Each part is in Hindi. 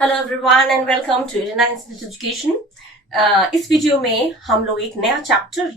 Hello everyone and welcome to Indian institute education. इस वीडियो में हम लोग एक नया चैप्टर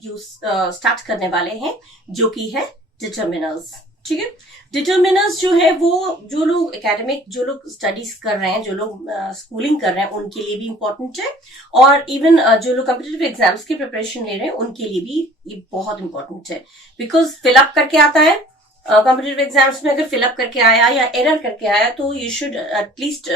स्टार्ट करने वाले हैं जो कि है डिटर्मिनर्स। ठीक है, डिटर्मिनर्स जो है वो जो लोग एकेडमिक जो लोग स्टडीज कर रहे हैं, जो लोग स्कूलिंग कर रहे हैं उनके लिए भी इम्पोर्टेंट है, और इवन जो लोग कॉम्पिटिटिव एग्जाम्स की प्रिपरेशन ले रहे हैं उनके लिए भी ये बहुत इंपॉर्टेंट है। बिकॉज फिलअप करके आता है कॉम्पिटिटिव एग्जाम्स में, अगर फिलअप करके आया या एरर करके आया तो you should at least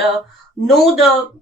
know the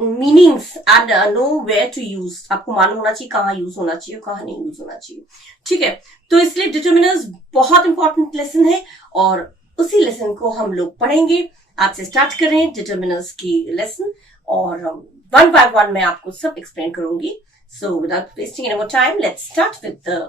meanings and know where to use. आपको मालूम होना चाहिए कहाँ यूज होना चाहिए कहाँ नहीं यूज होना चाहिए। ठीक है, तो इसलिए डिटर्मिनर्स बहुत इंपॉर्टेंट लेसन है और उसी लेसन को हम लोग पढ़ेंगे। आज से स्टार्ट कर रहे हैं डिटर्मिनर्स की लेसन और वन बाय वन मैं आपको सब एक्सप्लेन करूंगी। So without wasting any more time let's start with the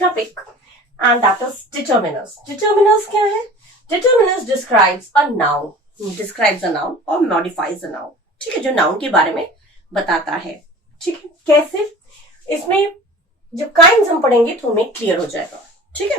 topic and that is determiners. Determiners क्या है? Determiners describes a noun or modifies a noun. ठीक है, जो noun के बारे में बताता है। ठीक है, कैसे? इसमें जब kinds हम पढ़ेंगे तो हमें क्लियर हो जाएगा। ठीक है,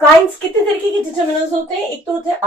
kinds कितने तरीके के determiners होते हैं? एक तो होते हैं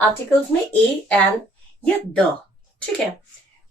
articles में a and या the। ठीक है,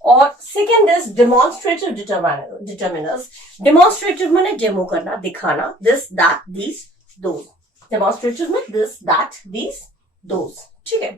और second is demonstrative determiners. Demonstrative माने डेमो करना, दिखाना, this that these those. Demonstrative में दिस दैट दीज दोज। ठीक है,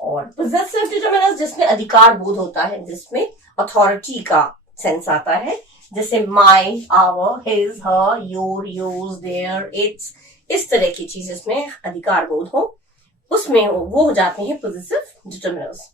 और पोजेसिव डिटर्मिनर्स जिसमें अधिकार बोध होता है, जिसमें अथॉरिटी का सेंस आता है, जैसे my, our, his, her, your, yours, there, its, इस तरह की चीज जिसमें अधिकार बोध हो उसमें वो हो जाते हैं possessive determiners.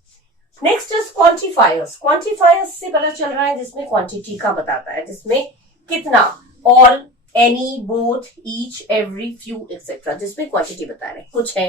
Next is quantifiers. Quantifiers से पता चल रहा है जिसमें क्वांटिटी का बताता है, जिसमें कितना, all, any, both, each, every, few etcetera, जिसमें क्वांटिटी बता रहे हैं, कुछ है,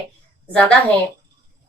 ज्यादा है।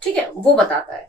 ठीक है, वो बताता है।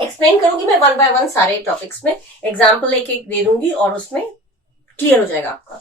एक्सप्लेन करूंगी मैं वन बाय वन सारे टॉपिक्स में, एग्जाम्पल एक एक दे दूंगी और उसमें क्लियर हो जाएगा आपका।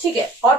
ठीक है, और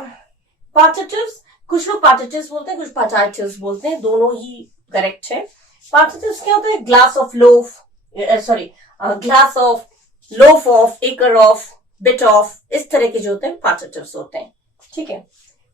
पार्टिटिव्स, कुछ लोग पार्टिटिव्स बोलते हैं, कुछ पार्टिटिव्स बोलते हैं, दोनों ही करेक्ट है। पार्टिटिव्स क्या होता है? Glass of loaf, glass of, loaf of, acre of, bit of, इस तरह के जो होते हैं पार्टिटिव्स होते हैं। ठीक है,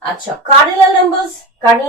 अच्छा, कार्डिनल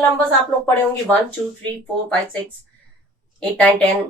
नंबर्स आप लोग पढ़े होंगे 1 2 3 4 5 6 8 9 10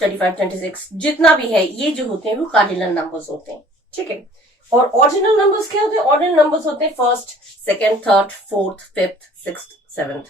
25 26, जितना भी है ये जो होते हैं वो कार्डिनल नंबर्स होते हैं। ठीक है, और ऑर्डिनल नंबर्स क्या होते हैं? ऑर्डिनल नंबर्स होते हैं first, second, third, fourth, fifth, sixth, seventh,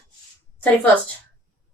31st,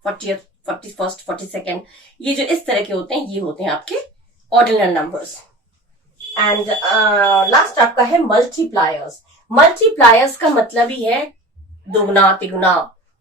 40th, 41st, 42nd, ये जो इस तरह के होते हैं ये होते हैं आपके ऑर्डिनल नंबर्स। एंड लास्ट आपका है मल्टीप्लायर्स। मल्टीप्लायर्स का मतलब ही है दोगुना तिगुना,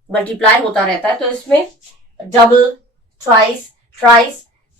मल्टीप्लाई होता रहता है, तो इसमें डबल, ट्राइस,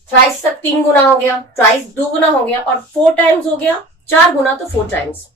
थ्राइस तक 3 गुना हो गया, ट्राइस 2 गुना हो गया, और 4 टाइम्स हो गया 4 गुना, तो 4 टाइम्स।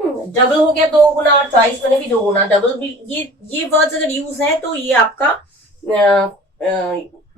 डबल हो गया 2 गुना, ट्राइस मैंने भी 2 गुना, डबल भी, ये वर्ड्स अगर यूज है तो ये आपका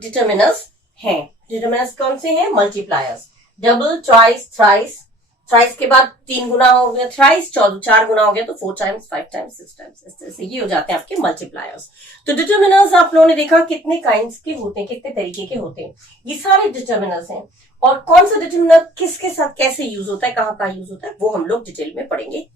डिटर्मिनर्स हैं। डिटर्मिनर्स कौन से हैं? मल्टीप्लायर्स। डबल, ट्राइस, थ्राइस के बाद 3 गुना हो गया, थ्राइस 4 गुना हो गया, तो 4 टाइम्स, 5 टाइम्स, 6 टाइम्स, इस तरह से ये हो जाते हैं आपके मल्टीप्लायर्स। तो डिटर्मिनर्स आप लोगों ने देखा कितने काइंड्स के होते हैं, कितने तरीके के होते हैं, ये सारे डिटर्मिनर्स हैं। और कौन सा डिटर्मिनर किसके साथ कैसे यूज होता है, कहाँ यूज होता है, वो हम लोग डिटेल में पढ़ेंगे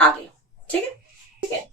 आगे। ठीक है, ठीक है।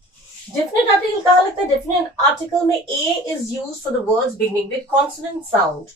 डेफिनेट आर्टिकल कहाँ लगता है? डेफिनेट आर्टिकल में a is use for the words beginning with consonant sound.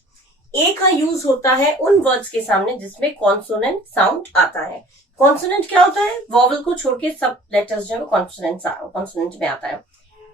A का यूज होता है उन वर्ड्स के सामने जिसमें कॉन्सोनेंट साउंड आता है। कॉन्सोनेंट क्या होता है? वॉवल को छोड़ के सब लेटर्स जो है कॉन्सोनेंट में आता है,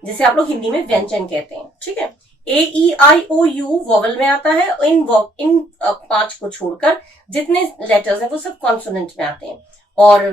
जिसे आप लोग हिंदी में व्यंजन कहते हैं। ठीक है, ए ई आई ओ यू वॉवल में आता है, इन 5 को छोड़कर जितने लेटर्स हैं वो सब कॉन्सोनेंट में आते हैं, और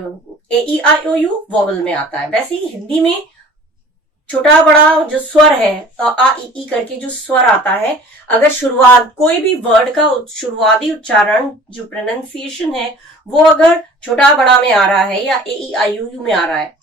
ए ई आई ओ यू वॉवल में आता है। वैसे ही हिंदी में छोटा बड़ा जो स्वर है, आ ई करके जो स्वर आता है, अगर शुरुआत कोई भी वर्ड का शुरुआती उच्चारण जो प्रोनाउंसिएशन है वो अगर छोटा बड़ा में आ रहा है या ए ई आई यू में आ रहा है,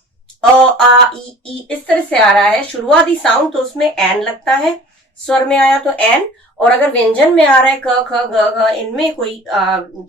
आ ई इस तरह से आ रहा है शुरुआती साउंड, तो उसमें एन लगता है, स्वर में आया तो एन, और अगर व्यंजन में आ रहा है क ख ग घ, इनमें कोई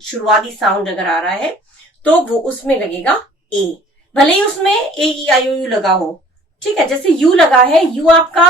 शुरुआती साउंड अगर आ रहा है तो वो उसमें लगेगा ए, भले ही उसमें ए ई आई ओ यू लगा हो। ठीक है, जैसे यू लगा है, यू आपका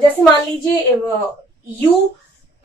जैसे मान लीजिए यू,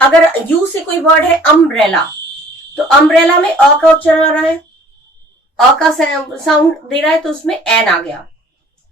अगर यू से कोई वर्ड है अम्ब्रेला, तो अम्ब्रेला में अ का उच्चारण आ रहा है, अ का साउंड दे रहा है, तो उसमें एन आ गया।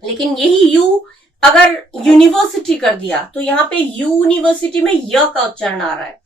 लेकिन यही यू अगर यूनिवर्सिटी कर दिया तो यहाँ पे यूनिवर्सिटी में य का उच्चारण आ रहा है,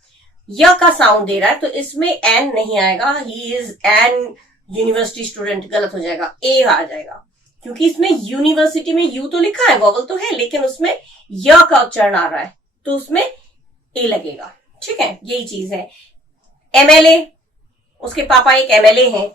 य का साउंड दे रहा है तो इसमें एन नहीं आएगा, he is an university student, गलत हो जाएगा, ए आ जाएगा, क्योंकि इसमें यूनिवर्सिटी में यू तो लिखा है, वॉवल तो है, लेकिन उसमें य का उच्चारण आ रहा है तो उसमें ए लगेगा। ठीक है, यही चीज है। एमएलए, उसके पापा एक एमएलए हैं,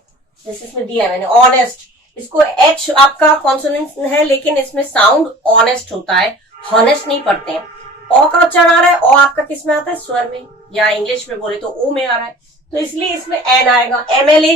जैसे इसमें दिया है मैंने, ऑनेस्ट, इसको एच आपका कॉन्सोनेंट है लेकिन इसमें साउंड ऑनेस्ट होता है, हॉनेस्ट नहीं पढ़ते हैं। ओ का उच्चारण आ रहा है, ओ आपका किस में आता है, स्वर में, या इंग्लिश में बोले तो ओ में आ रहा है, तो इसलिए इसमें एन आएगा। एमएलए,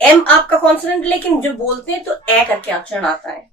एम आपका कॉन्सोनेंट लेकिन जो बोलते हैं तो ए करके उच्चारण आता है,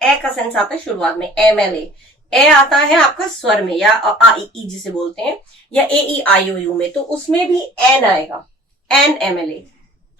ए का सेंस आता है शुरुआत में। एमएलए, ए आता है आपका स्वर में, या आ ई जिसे बोलते हैं, या ए ई आई ओ यू में, तो उसमें भी एन आएगा, एन एमएलए।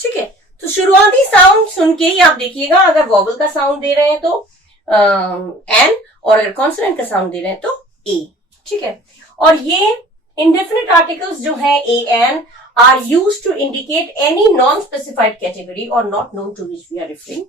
ठीक है, तो शुरुआती साउंड सुन के ही आप देखिएगा, अगर वॉवल का साउंड दे रहे हैं तो एन, और अगर कॉन्सोनेंट का साउंड दे रहे हैं तो ए। ठीक है, और ये इंडेफिनिट आर्टिकल्स जो है a an are used to indicate any non specified category और not known to which we are referring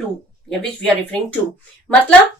to, या which we are referring to. मतलब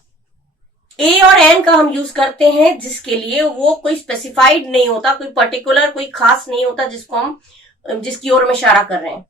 ए और एन का हम यूज करते हैं जिसके लिए वो कोई स्पेसिफाइड नहीं होता, कोई पर्टिकुलर, कोई खास नहीं होता, जिसको हम, जिसकी ओर हम इशारा कर रहे हैं,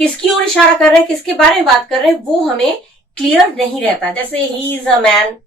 किसकी ओर इशारा कर रहे हैं, किसके बारे में बात कर रहे हैं, वो हमें क्लियर नहीं रहता। जैसे ही इज अ मैन,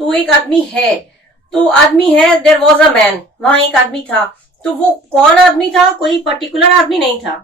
तो एक आदमी है, तो आदमी है, देयर वॉज अ मैन, वहां एक आदमी था, तो वो कौन आदमी था, कोई पर्टिकुलर आदमी नहीं था।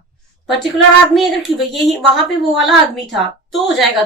पर्टिकुलर आदमी अगर यही वहां पे वो वाला आदमी था तो हो जाएगा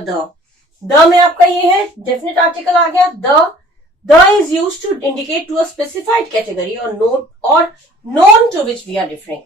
द में आपका ये है डेफिनेट आर्टिकल आ गया। The is used to indicate to a specified category और known to which we are referring,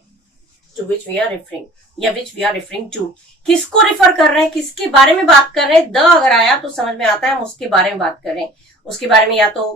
या which we are referring to. किसको रेफर कर रहे हैं, किसके बारे में बात कर रहे हैं, द अगर आया तो समझ में आता है हम उसके बारे में बात कर रहे हैं। उसके बारे में या तो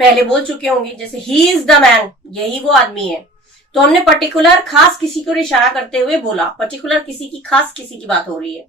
पहले बोल चुके होंगे, जैसे ही इज द मैन, यही वो आदमी है, तो हमने पर्टिकुलर खास किसी को इशारा करते हुए बोला, पर्टिकुलर किसी की, खास किसी की बात हो रही है,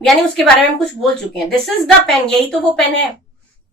यानी उसके बारे में हम कुछ बोल चुके हैं। दिस इज द पेन, यही तो वो पेन है,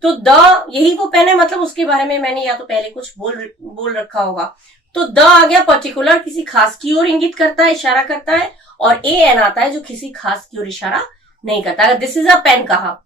तो द यही वो पेन है, मतलब उसके बारे में मैंने या तो पहले कुछ बोल रखा होगा, तो द आ गया, पर्टिकुलर किसी खास की ओर इंगित करता है, इशारा करता है, और ए एन आता है जो किसी खास की ओर इशारा नहीं करता। अगर दिस इज अ पेन कहा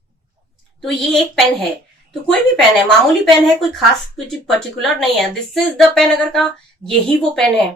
तो ये एक पेन है, तो कोई भी पेन है, मामूली पेन है, कोई खास कुछ पर्टिकुलर नहीं है। दिस इज द पेन अगर कहा, यही वो पेन है,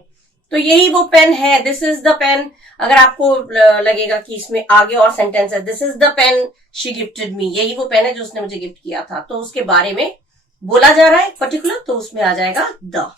तो यही वो पेन है, दिस इज द पेन। अगर आपको लगेगा कि इसमें आगे और सेंटेंस है, this is the pen she gifted me, यही वो पेन है जो उसने मुझे गिफ्ट किया था, तो उसके बारे में बोला जा रहा है पर्टिकुलर, तो उसमें आ जाएगा द।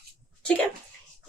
ठीक है,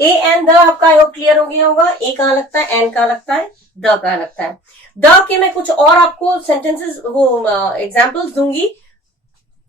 ए एंड द आपका क्लियर हो गया होगा। ए कहां लगता है, एन कहां लगता है, द कहां लगता है। द के मैं कुछ और आपको सेंटेंसेस वो एग्जाम्पल्स दूंगी,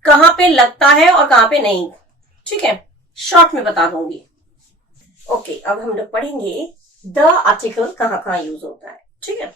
कहां पे लगता है और कहां पे नहीं। ठीक है, शॉर्ट में बता दूंगी। ओके, अब हम लोग पढ़ेंगे द आर्टिकल कहां कहां यूज होता है। ठीक है,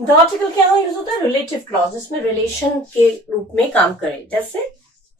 द आर्टिकल क्या यूज होता है, रिलेटिव क्लॉज, जिसमें रिलेशन के रूप में काम करे। जैसे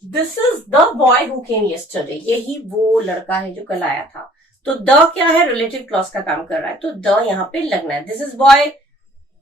this is the boy who came yesterday, यही वो लड़का है जो कल आया था, तो द क्या है, रिलेटिव क्लॉज का काम कर रहा है, तो द यहाँ पे लगना है। This is boy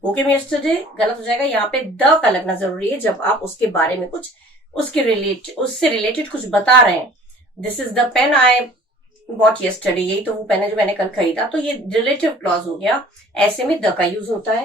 who came yesterday गलत हो जाएगा, यहाँ पे द का लगना जरूरी है जब आप उसके बारे में कुछ उससे रिलेटेड कुछ बता रहे हैं। This is the pen I bought yesterday, यही तो वो पेन है जो मैंने कल खरीदा, तो ये रिलेटिव क्लॉज हो गया, ऐसे में द का यूज होता है।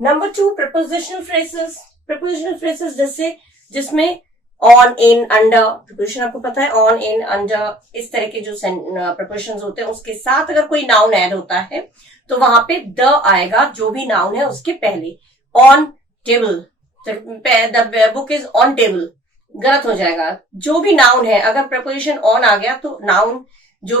Number 2, prepositional phrases. Prepositional phrases जैसे जिसमें ऑन, इन, अंडर, प्रपोजिशन आपको पता है, ऑन, इन, अंडर, इस तरह के जो प्रपोजिशंस होते हैं उसके साथ अगर कोई नाउन ऐड होता है तो वहां पे द आएगा, जो भी नाउन है उसके पहले। On table, the book is on table, गलत हो जाएगा। जो भी नाउन है, अगर प्रपोजिशन ऑन आ गया तो नाउन जो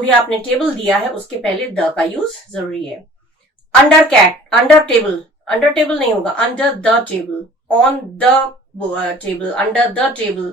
भी आपने टेबल दिया है उसके पहले द का यूज जरूरी है। अंडर कैट, अंडर टेबल नहीं होगा, under the table, on the table, under the table,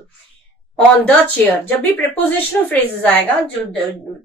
on the chair. जब भी प्रीपोजिशनल फ्रेजेस आएगा जो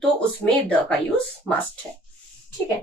तो उसमें द का यूज मस्ट है। ठीक है,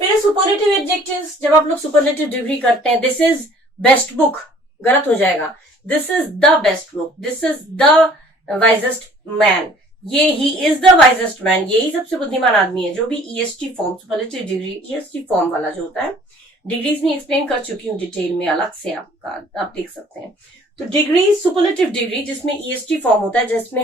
फिर सुपरलेटिव एडजेक्टिव्स, जब आप लोग सुपरलेटिव डिग्री करते हैं, दिस इज बेस्ट बुक, गलत हो जाएगा, this is the best book, this is the wisest man, ये ही इज द वाइजेस्ट मैन, यही सबसे बुद्धिमान आदमी है। जो भी EST form, superlative degree EST form वाला जो होता है, डिग्रीज में एक्सप्लेन कर चुकी हूँ डिटेल में अलग से, आप देख सकते हैं। तो डिग्री, सुपरलेटिव डिग्री जिसमें ईएसटी फॉर्म होता है, जिसमें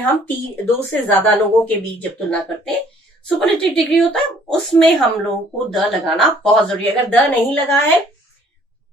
हम 2 से ज्यादा लोगों के बीच जब तुलना करते हैं, सुपरलेटिव डिग्री होता है, उसमें हम लोगों को द लगाना बहुत जरूरी है। अगर द नहीं लगा है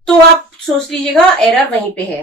तो आप सोच लीजिएगा एरर वहीं पे है,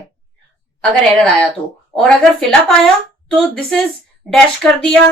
अगर एरर आया तो। और अगर फिलअप आया तो दिस इज डैश कर दिया,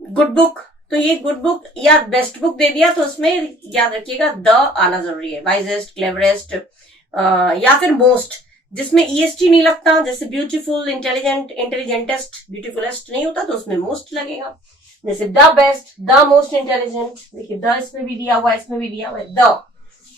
गुड बुक, तो ये गुड बुक या बेस्ट बुक दे दिया तो उसमें याद रखिएगा द आना जरूरी है। वाइजेस्ट, क्लेवरेस्ट या फिर मोस्ट, जिसमें ईएसटी नहीं लगता, जैसे ब्यूटीफुल, इंटेलिजेंट, इंटेलिजेंटेस्ट, ब्यूटीफुलेस्ट नहीं होता तो उसमें मोस्ट लगेगा। जैसे the best, the most intelligent, देखिए द इसमें भी दिया हुआ है, इसमें भी दिया हुआ है।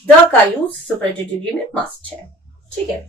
द का यूज सुपरलेटिव डिग्री में मस्ट है, ठीक है।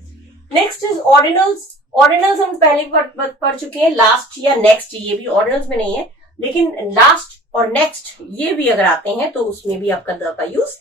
Next is ordinals. ऑर्डिनल्स हम पहले पढ़ चुके हैं, लास्ट या नेक्स्ट, ये भी ऑर्डिनल्स में नहीं है, लेकिन लास्ट और नेक्स्ट ये भी अगर आते हैं तो उसमें भी आपका द का यूज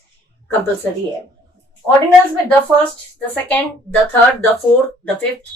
कंपल्सरी है। ऑर्डिनल्स में the first, the second, the third, the fourth, the fifth,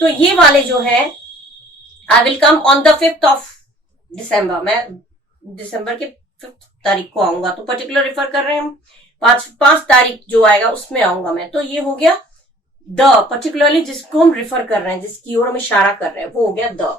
तो ये वाले जो है I will come on the 5th of December, मैं दिसंबर के 5th तारीख को आऊंगा, तो पर्टिकुलर रेफर कर रहे हैं हम, 5 तारीख जो आएगा उसमें आऊंगा मैं। तो ये हो गया द, पर्टिकुलरली जिसको हम रेफर कर रहे हैं, जिसकी ओर हम इशारा कर रहे हैं, वो हो गया द।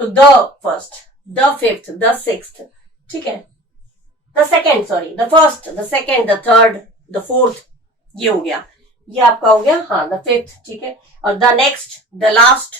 तो the first, the 5th, the 6th, ठीक है, the second, sorry the first, the second, the third, the fourth, ये हो गया, ये आपका हो गया, हाँ द 5th, ठीक है। और the next, the last,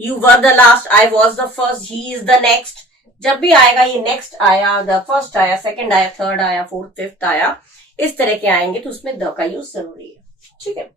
you were the last, I was the first, he is the next, जब भी आएगा ये नेक्स्ट आया, द फर्स्ट आया, सेकेंड आया, थर्ड आया, फोर्थ, फिफ्थ आया, इस तरह के आएंगे तो उसमें द का यूज जरूरी है, ठीक है।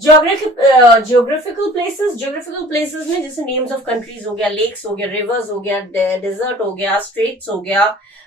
जियोग्राफिकल प्लेसेस में जैसे नेम्स ऑफ कंट्रीज हो गया, लेक्स हो गया, रिवर्स हो गया, डेजर्ट हो गया, स्ट्रेट्स हो गया,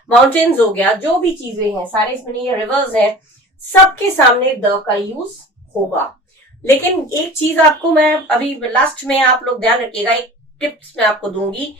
माउंटेन्स हो गया, जो भी चीजें हैं सारे इसमें नहीं है, रिवर्स है, सबके सामने द का यूज होगा। लेकिन एक चीज आपको मैं अभी लास्ट में आप लोग ध्यान रखिएगा, एक टिप्स मैं आपको दूंगी,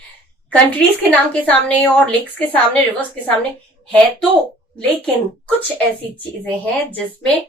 कंट्रीज के नाम के सामने और लेक्स के सामने, रिवर्स के सामने है तो, लेकिन कुछ ऐसी चीजें हैं जिसमें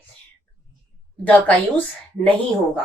द का यूज नहीं होगा,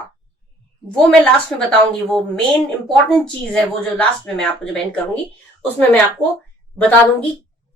वो मैं लास्ट में बताऊंगी। वो मेन इंपॉर्टेंट चीज है, वो जो लास्ट में मैं आपको जब एंड करूंगी उसमें मैं आपको बता दूंगी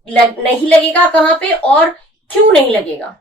नहीं लगेगा कहां पे और क्यों नहीं लगेगा,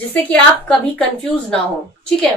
जिससे कि आप कभी कंफ्यूज ना हो, ठीक है।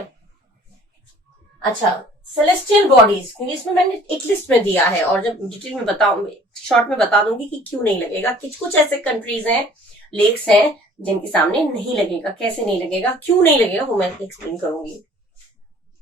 अच्छा, सेलेस्टियल बॉडीज, क्योंकि इसमें मैंने एक लिस्ट में दिया है और जब डिटेल में बताऊं, शॉर्ट में बता दूंगी कि क्यों नहीं लगेगा। कुछ ऐसे कंट्रीज हैं, लेक्स हैं जिनके सामने नहीं लगेगा, कैसे नहीं लगेगा, क्यों नहीं लगेगा, वो मैं एक्सप्लेन करूंगी,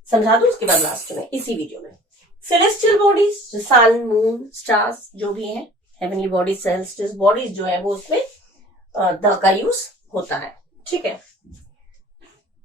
समझा दूं उसके बाद लास्ट में इसी वीडियो में। सेलेस्टियल बॉडीज, सन, मून, स्टार्स, जो भी है हेवनली बॉडीज, सेलेस्टियल बॉडीज जो है वो उसमें द का यूज होता है, ठीक है।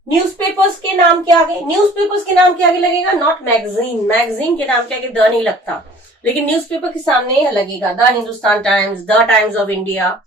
न्यूज़पेपर्स के नाम के आगे, न्यूज़पेपर्स के नाम के आगे लगेगा नॉट मैगजीन, मैगजीन के नाम के आगे द नहीं लगता, लेकिन न्यूज़पेपर के सामने लगेगा the Hindustan times, the times of India,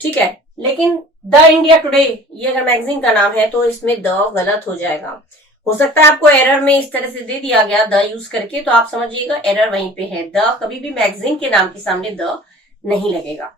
ठीक है। लेकिन द इंडिया टुडे, ये अगर मैगजीन का नाम है तो इसमें द गलत हो जाएगा। हो सकता है आपको एरर में इस तरह से दे दिया गया द यूज करके, तो आप समझिएगा एरर वहीं पे है, द कभी भी मैगजीन के नाम के सामने द नहीं लगेगा,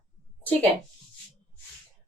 ठीक है।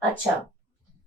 अच्छा,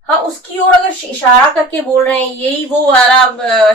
हाँ, उसकी ओर अगर इशारा करके बोल रहे हैं यही वो वाला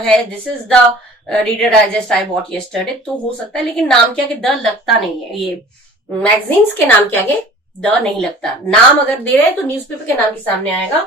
है, this is the reader digest I bought yesterday, तो हो सकता है, लेकिन नाम के आगे द लगता नहीं है, ये मैगजीन्स के नाम के आगे द नहीं लगता। नाम अगर दे रहे हैं तो न्यूज़पेपर के नाम के सामने आएगा,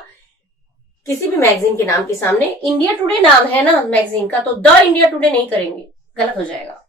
किसी भी मैगजीन के नाम के सामने। इंडिया टुडे नाम है ना मैगजीन का, तो द इंडिया टुडे नहीं करेंगे, गलत हो जाएगा।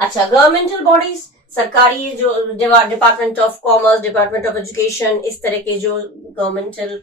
अच्छा, गवर्नमेंटल बॉडीज, सरकारी जो department of commerce, department of education, इस तरह के जो गवर्नमेंटल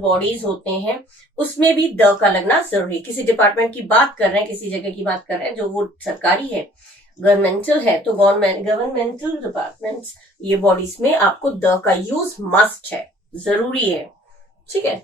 बॉडीज होते हैं उसमें भी द का लगना जरूरी है। किसी डिपार्टमेंट की बात कर रहे हैं, किसी जगह की बात कर रहे हैं जो वो सरकारी है, गवर्नमेंटल है, तो गवर्नमेंटल डिपार्टमेंट्स, ये बॉडीज में आपको द का यूज मस्ट है, जरूरी है, ठीक है।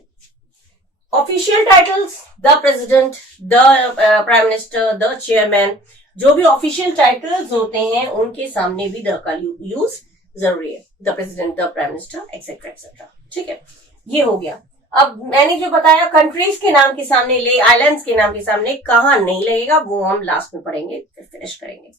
Official titles, the president, the prime minister, the chairman, जो भी ऑफिशियल टाइटल्स होते हैं उनके सामने भी द का यूज जरूरी है, the president, the prime minister, etcetera etcetera, ठीक है। ये हो गया। अब मैंने जो बताया कंट्रीज के नाम के सामने, ले आइलैंड्स के नाम के सामने कहाँ नहीं लगेगा वो हम लास्ट में पढ़ेंगे, फिर फिनिश करेंगे,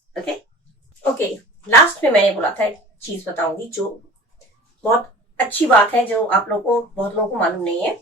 ओके। लास्ट में मैंने बोला था एक चीज बताऊंगी जो बहुत अच्छी बात है, जो आप लोगों को, बहुत लोगों को मालूम नहीं है,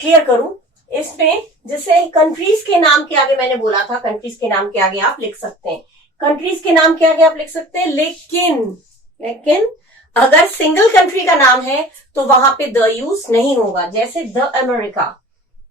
क्लियर करूं। इसमें जैसे कंट्रीज के नाम के आगे मैंने बोला था, कंट्रीज के नाम के आगे आप लिख सकते हैं, कंट्रीज के नाम के आगे आप लिख सकते हैं, लेकिन अगर सिंगल कंट्री का नाम है तो वहां पे द यूज नहीं होगा। जैसे द अमेरिका,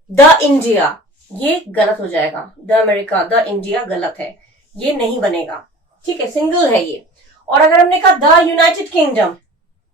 द इंडिया, ये गलत हो जाएगा, द अमेरिका, द इंडिया गलत है, ये नहीं बनेगा, ठीक है, सिंगल है ये। और अगर हमने कहा द यूनाइटेड किंगडम,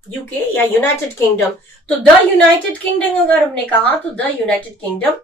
यूके या यूनाइटेड किंगडम, तो द यूनाइटेड किंगडम अगर हमने कहा तो द यूनाइटेड किंगडम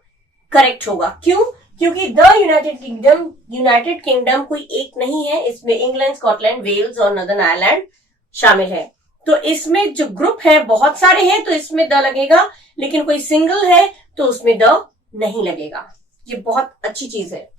करेक्ट होगा। क्यों? क्योंकि द यूनाइटेड किंगडम कोई एक नहीं है, इसमें इंग्लैंड, स्कॉटलैंड, वेल्स और नॉर्दर्न आयरलैंड शामिल है। तो इसमें जो ग्रुप है बहुत सारे हैं तो इसमें द लगेगा, लेकिन कोई सिंगल है तो उसमें द नहीं लगेगा। ये बहुत अच्छी चीज है।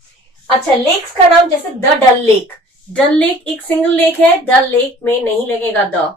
अच्छा, लेक्स का नाम जैसे the Dal lake, Dal lake एक सिंगल लेक है, डल लेक में नहीं लगेगा द,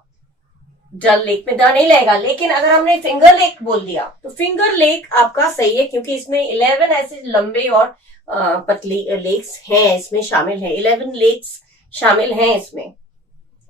डल लेक में द नहीं लगेगा। लेकिन अगर हमने फिंगर लेक बोल दिया तो फिंगर लेक आपका सही है, क्योंकि इसमें 11 ऐसे लंबे और पतली लेक्स हैं, इसमें शामिल है, 11 लेक्स शामिल हैं इसमें।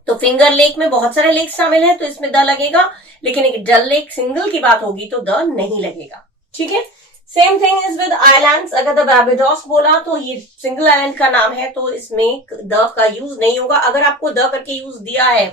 तो फिंगर लेक में बहुत सारे लेक्स शामिल हैं तो इसमें द लगेगा, लेकिन एक डल लेक सिंगल की बात होगी तो द नहीं लगेगा। ठीक है, same thing is with islands. अगर द बारबाडोस बोला तो ये सिंगल आइलैंड का नाम है तो इसमें द का यूज नहीं होगा। अगर आपको द करके यूज दिया है,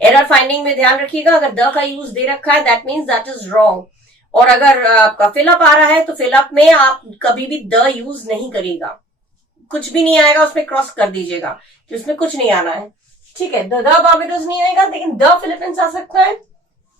एरर फाइंडिंग में ध्यान रखिएगा, अगर द का यूज दे रखा है that means that is wrong. और अगर आपका फिलअप आ रहा है तो फिलअप में आप कभी भी द यूज नहीं करिएगा, कुछ भी नहीं आएगा उसमें क्रॉस कर दीजिएगा कि उसमें कुछ नहीं आना है। ठीक है, द बारबाडोस नहीं आएगा, लेकिन द फिलीपींस आ सकता है।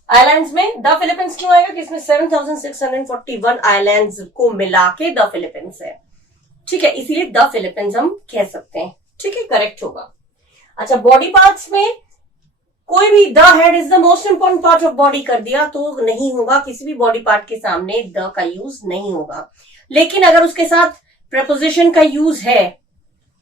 आइलैंड्स में द फिलीपींस क्यों आएगा कि इसमें 7641 आइलैंड्स को मिला के द फिलीपींस है। ठीक है, इसीलिए द फिलीपींस हम कह सकते हैं। ठीक है, करेक्ट होगा। अच्छा, बॉडी पार्ट्स में कोई भी the head is the most important part of body कर दिया तो नहीं होगा, किसी भी बॉडी पार्ट के सामने द का यूज नहीं होगा। लेकिन अगर उसके साथ प्रपोजिशन का यूज है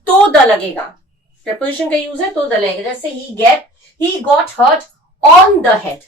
तो द लगेगा, प्रपोजिशन का यूज है तो द लगेगा। जैसे he got hurt on the head,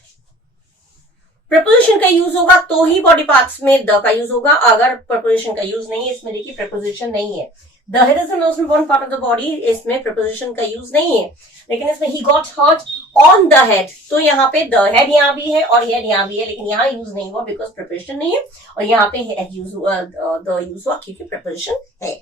preposition का यूज होगा तो ही बॉडी पार्ट्स में द का यूज होगा। अगर प्रपोजिशन का यूज नहीं है, इसमें देखिए प्रपोजिशन नहीं है, the head is the most important part of the body, इसमें प्रपोजिशन का यूज नहीं है। लेकिन इसमें he got hurt on the head, तो यहाँ पे द हेड यहाँ भी है और हेड यहाँ भी है, लेकिन यहाँ यूज नहीं हुआ बिकॉज प्रपोजिशन नहीं है, और यहाँ पे हेड यूज हुआ, द यूज हुआ क्योंकि प्रपोजिशन है।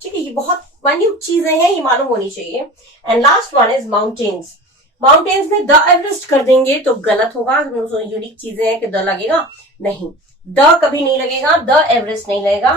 ठीक है, ये बहुत माइन्यूट चीजें हैं, ये मालूम होनी चाहिए। And last one is mountains. Mountains में द एवरेस्ट कर देंगे तो गलत होगा, यूनिक चीजें हैं कि द लगेगा नहीं, द कभी नहीं लगेगा, द एवरेस्ट नहीं लगेगा।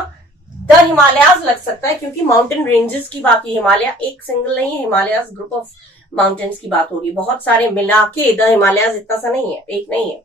द हिमालयाज लग सकता है क्योंकि माउंटेन रेंजेस की बात, हिमालय एक सिंगल नहीं है, हिमालयाज ग्रुप ऑफ माउंटेन्स की बात हो रही है, बहुत सारे मिला के द हिमालयाज इतना सा नहीं है, एक नहीं है,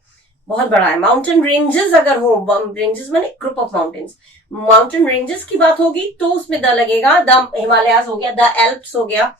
बहुत बड़ा है। माउंटेन रेंजेस अगर हो, रेंजेस माने group of mountains, mountain ranges की बात होगी तो उसमें द लगेगा। द हिमालयाज हो गया, द एल्प्स हो गया,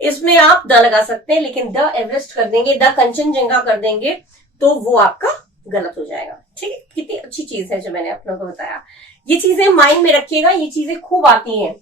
इसमें आप द लगा सकते हैं। लेकिन द एवरेस्ट कर देंगे, द कंचनजंगा कर देंगे तो वो आपका गलत हो जाएगा। ठीक है, कितनी अच्छी चीज है जो मैंने आप लोगों को बताया। ये चीजें माइंड में रखिएगा, ये चीजें खूब आती हैं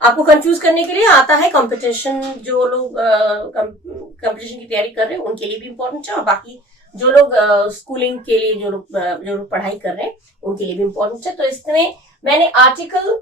आपको कंफ्यूज करने के लिए। आता है कंपटीशन, जो लोग कंपटीशन की तैयारी कर रहे हैं उनके लिए भी इंपॉर्टेंट है, और बाकी जो लोग स्कूलिंग के लिए जो लोग पढ़ाई कर रहे हैं उनके लिए भी इंपॉर्टेंट है। तो इसमें मैंने article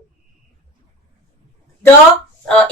the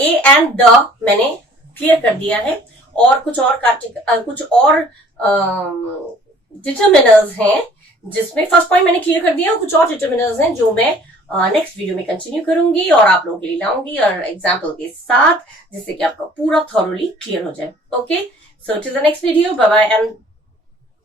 A and the मैंने क्लियर कर दिया है, और कुछ और डिटरमिनर्स हैं जिसमें फर्स्ट पॉइंट मैंने क्लियर कर दिया, और कुछ और डिटरमिनर्स हैं जो मैं नेक्स्ट वीडियो में कंटिन्यू करूंगी और आप लोगों के लिए लाऊंगी और एग्जाम्पल के साथ, जिससे कि आपका पूरा थॉरोली क्लियर हो जाए। Okay, so till the next video, bye bye and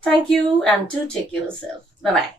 thank you and do take care of yourself. Bye bye.